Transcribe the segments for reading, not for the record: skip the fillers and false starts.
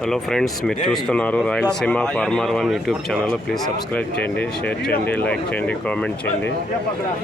Hello friends, మీరు చూస్తున్నారు Rayalaseema farmer one YouTube channel. Please subscribe చేయండి, షేర్ చేయండి, లైక్ చేయండి, కామెంట్ చేయండి.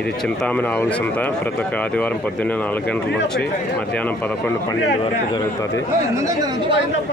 ఇది చింతామణి ఆవుల సంత ప్రతి ఒక్క ఆదివారం పొద్దున్నే 4 గంటల నుంచి మధ్యాహ్నం 11-12 వరకు జరుగుతుంది.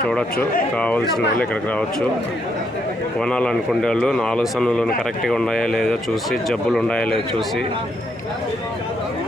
చూడొచ్చు, కావాల్సిన వాళ్ళు ఇక్కడికి రావచ్చు. కొనాలనుకునే వాళ్ళు 4 సన్నులను కరెక్ట్గా ఉన్నాయా లేదా చూసి, జబ్బులు ఉన్నాయా లేదా చూసి,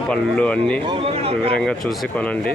పళ్ళు అన్నీ వివరంగా చూసి కొనండి.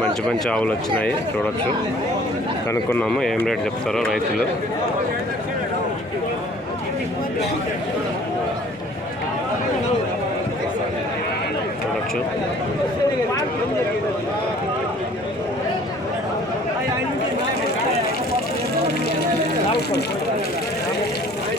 మంచి మంచి ఆవులు వచ్చినాయి, చూడొచ్చు. కనుక్కున్నాము ఏం రేట్ చెప్తారో రైతులు. చూడొచ్చు.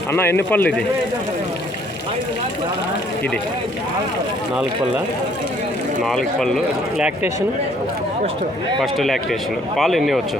అన్న ఎన్ని పళ్ళు ఇది? ఇది 4 పళ్ళ. 4 పళ్ళు. Lactation first lactation. పాలు ఎన్ని వచ్చు?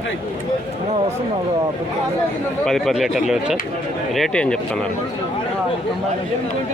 10 లీటర్లు వచ్చా. రేటు ఏం చెప్తున్నారు?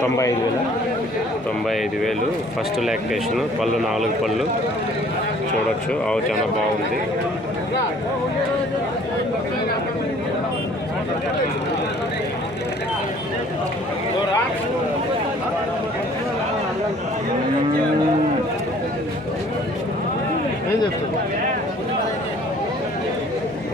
95,000. 95,000 ఫస్ట్ లాక్టేషన్. పళ్ళు 4 పళ్ళు. చూడొచ్చు, ఆవు చాలా బాగుంది. ఏం చెప్తాను?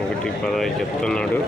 1,15 చెప్తున్నాడు.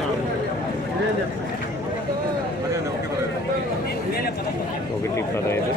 1,15.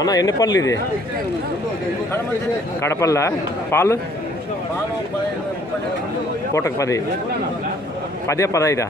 అన్న ఎన్ని పళ్ళు ఇది? కడపల్ల. పాలు పూటకు 10. 10-15.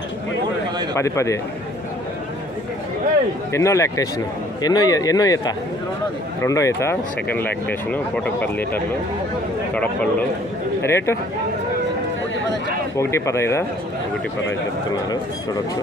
10. ఎన్నో లాక్టేషన్? ఎన్నో ఈత? 2వ ఈత. Second lactation. పూటకు 10 లీటర్లు. కడపళ్ళు. రేటు 1,15. 1,15 చెప్తున్నారు. చూడొచ్చు.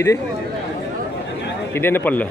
ఇది ఎన్ని పళ్ళు?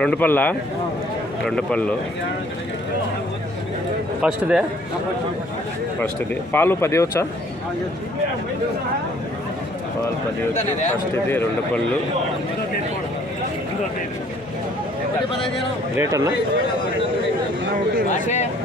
2 పళ్ళ. 2 పళ్ళు. ఫస్ట్ది. పాలు 10 వచ్చా? పాలు 10 వచ్చి. ఫస్ట్ది 2 పళ్ళు. రేట్ అన్నా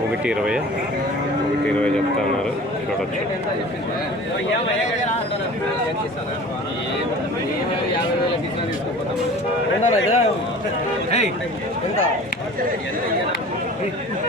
1,20. 1,20 చెప్తా ఉన్నారు. చూడొచ్చు.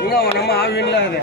ఇంకా మనమ్మ ఆ వినలే.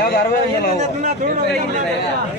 60,000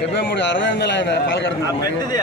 73 60,000 ఆయన పాలు కడుతుంది.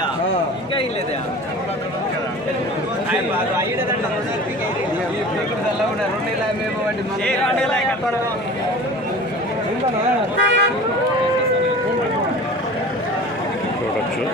చూడొచ్చు.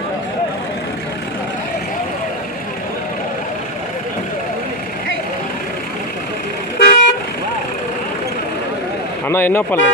అన్న ఎన్నో పళ్ళు?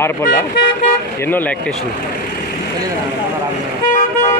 6 పళ్ళ. ఎన్నో లాక్టేషన్?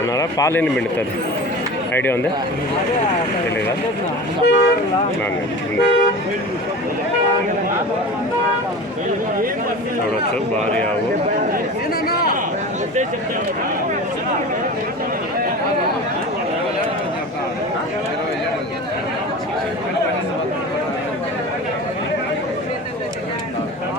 అన్నారా? పాలు ఎన్ని పిండుతుంది? ఐడియా ఉందా? తెలీదా? చూడొచ్చు, భారీ ఆవు.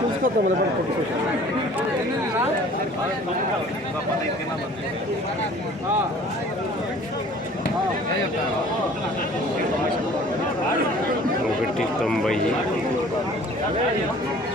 చూసుకో. 1,90.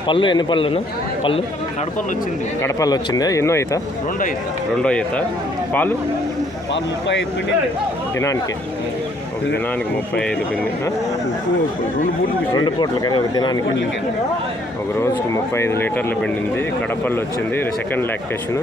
పళ్ళు ఎన్ని పళ్ళునా? పళ్ళు కడపల్లి వచ్చింది. కడపల్లి వచ్చిందా? ఎన్నో ఈత? 2వ ఈత. పాలు 35 పిండింది దినానికి. ఒక దినానికి 35 పిండి. 2 పూటలు కదా ఒక దినానికి. ఒక రోజుకు 35 లీటర్లు పిండింది. కడపల్లి వచ్చింది. Second lactation.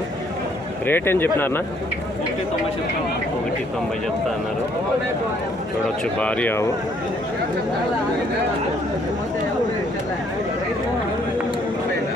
రేట్ ఏం చెప్పినారన్నా? 1,90 చెప్తా అన్నారు. చూడొచ్చు, భారీ ఆవు.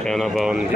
చాలా బాగుంది.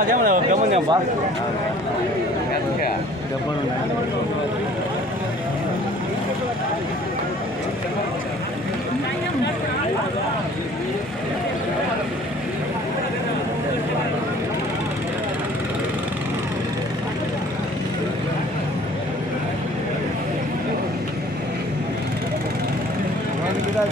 అదేమన్నా గమ్ముంది అబ్బా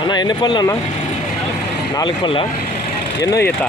అన్న ఎన్ని పళ్ళు అన్న 4 పళ్ళ ఎన్నో ఈత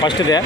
ఫస్ట్దే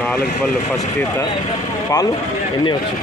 4 పళ్ళు ఫస్ట్ ఈత పాలు ఎన్ని వచ్చు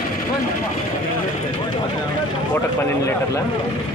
పూటకు 12 లీటర్ల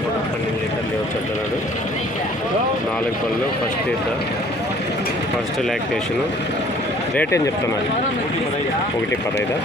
పూటకు 12 లీటర్లు వచ్చి అంటున్నాడు 4 పళ్ళు ఫస్ట్ ఈత ఫస్ట్ లాక్టేషను రేట్ ఏం చెప్తున్నారు 1.15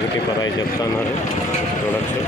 1.15 చెప్తున్నారు చూడొచ్చు